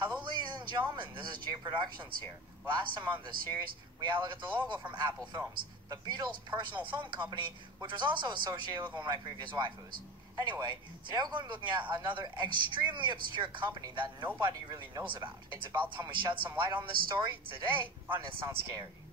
Hello ladies and gentlemen, this is J Productions here. Last time on this series, we had a look at the logo from Apple Films, the Beatles' personal film company, which was also associated with one of my previous waifus. Anyway, today we're going to be looking at another extremely obscure company that nobody really knows about. It's about time we shed some light on this story today on It Sounds Scary.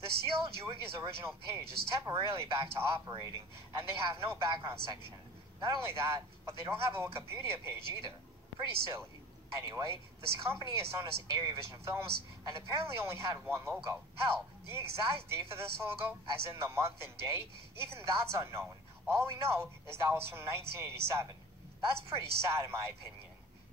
The CLG Wiki's original page is temporarily back to operating, and they have no background section. Not only that, but they don't have a Wikipedia page either. Pretty silly. Anyway, this company is known as AriaVision Films, and apparently only had one logo. Hell, the exact date for this logo, as in the month and day, even that's unknown. All we know is that it was from 1987. That's pretty sad in my opinion.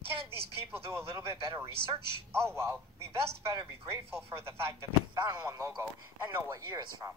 Can't these people do a little bit better research? Oh well, we best better be grateful for the fact that they found one logo and know what year it's from.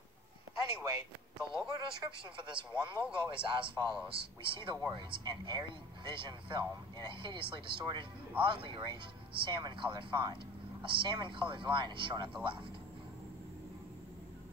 Anyway, the logo description for this one logo is as follows. We see the words, an AriaVision film, in a hideously distorted, oddly arranged, salmon-colored font. A salmon-colored line is shown at the left.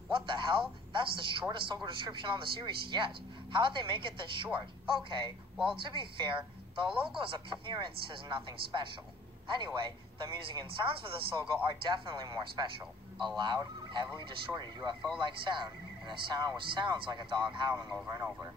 What the hell? That's the shortest logo description on the series yet. How'd they make it this short? Okay, well, to be fair, the logo's appearance is nothing special. Anyway, the music and sounds for this logo are definitely more special. A loud, heavily distorted UFO-like sound, and a sound which sounds like a dog howling over and over.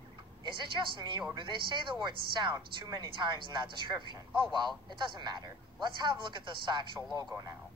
Is it just me, or do they say the word sound too many times in that description? Oh well, it doesn't matter. Let's have a look at this actual logo now.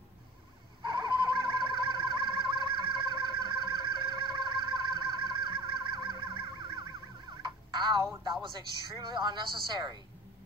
Ow, that was extremely unnecessary.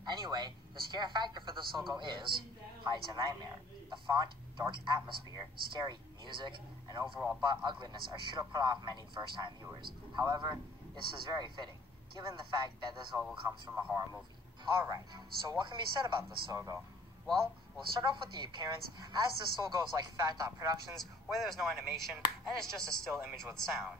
Anyway, the scare factor for this logo is Heights a Nightmare. The font, dark atmosphere, scary music, and overall butt ugliness are sure to put off many first-time viewers. However, this is very fitting, given the fact that this logo comes from a horror movie. Alright, so what can be said about this logo? Well, we'll start off with the appearance, as this logo is like Fat Dot Productions, where there's no animation, and it's just a still image with sound.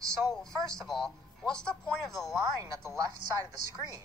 So, first of all, what's the point of the line at the left side of the screen?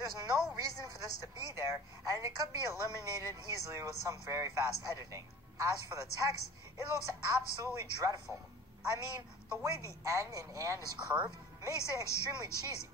There's no reason for this to be there, and it could be eliminated easily with some very fast editing. As for the text, it looks absolutely dreadful. I mean, the way the N in "and" is curved makes it extremely cheesy.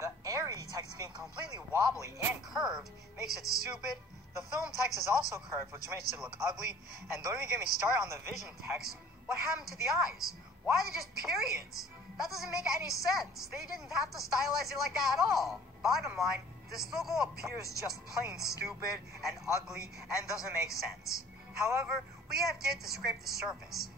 The Ari text being completely wobbly and curved makes it stupid. The film text is also curved, which makes it look ugly, and don't even get me started on the vision text. What happened to the eyes? Why are they just periods? That doesn't make any sense. They didn't have to stylize it like that at all. Bottom line, this logo appears just plain stupid and ugly and doesn't make sense. However, we have yet to scrape the surface.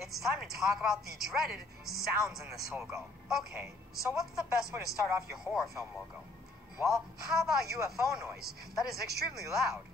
It's time to talk about the dreaded sounds in this logo. Okay, so what's the best way to start off your horror film logo? Well, how about UFO noise? That is extremely loud.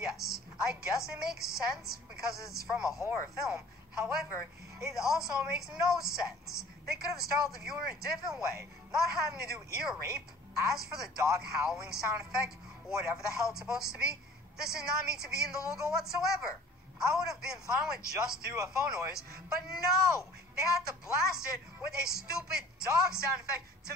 Yes, I guess it makes sense because it's from a horror film. However, it also makes no sense. They could have startled the viewer in a different way, not having to do ear rape. As for the dog howling sound effect, or whatever the hell it's supposed to be, this is not meant to be in the logo whatsoever. I would have been fine with just the UFO noise, but no! They had to blast it with a stupid dog sound effect to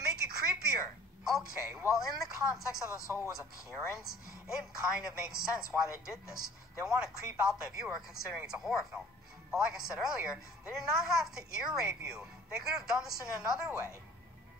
make it creepier. Okay, well, in the context of the logo's appearance, it kind of makes sense why they did this. They want to creep out the viewer considering it's a horror film. But like I said earlier, they did not have to ear rape you. They could have done this in another way.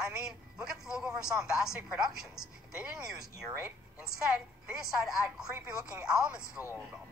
I mean, look at the logo for Bombastic Productions. They didn't use ear rape. Instead, they decided to add creepy-looking elements to the logo.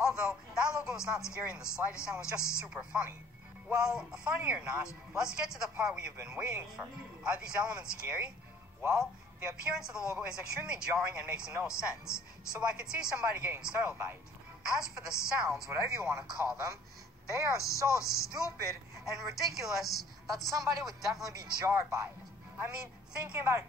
Although, that logo was not scary in the slightest and was just super funny. Well, funny or not, let's get to the part we've been waiting for. Are these elements scary? Well, the appearance of the logo is extremely jarring and makes no sense, so I could see somebody getting startled by it. As for the sounds, whatever you want to call them, they are so stupid and ridiculous that somebody would definitely be jarred by it. I mean, thinking about it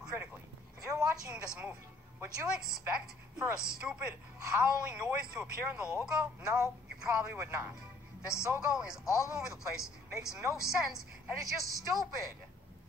critically, if you're watching this movie, would you expect for a stupid howling noise to appear in the logo? No, you probably would not. This logo is all over the place, makes no sense, and is just stupid.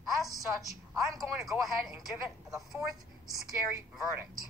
As such, I'm going to go ahead and give it the fourth scary verdict.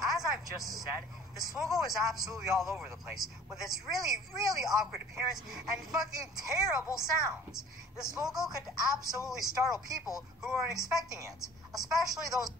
As I've just said, This logo is absolutely all over the place, with its really, really awkward appearance and fucking terrible sounds. This logo could absolutely startle people who aren't expecting it, especially those...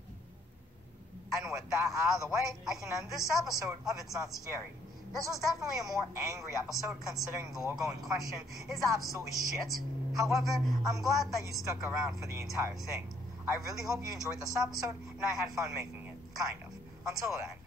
And with that out of the way, I can end this episode of It's Not Scary. This was definitely a more angry episode, considering the logo in question is absolutely shit. However, I'm glad that you stuck around for the entire thing. I really hope you enjoyed this episode, and I had fun making it. Kind of. Until then.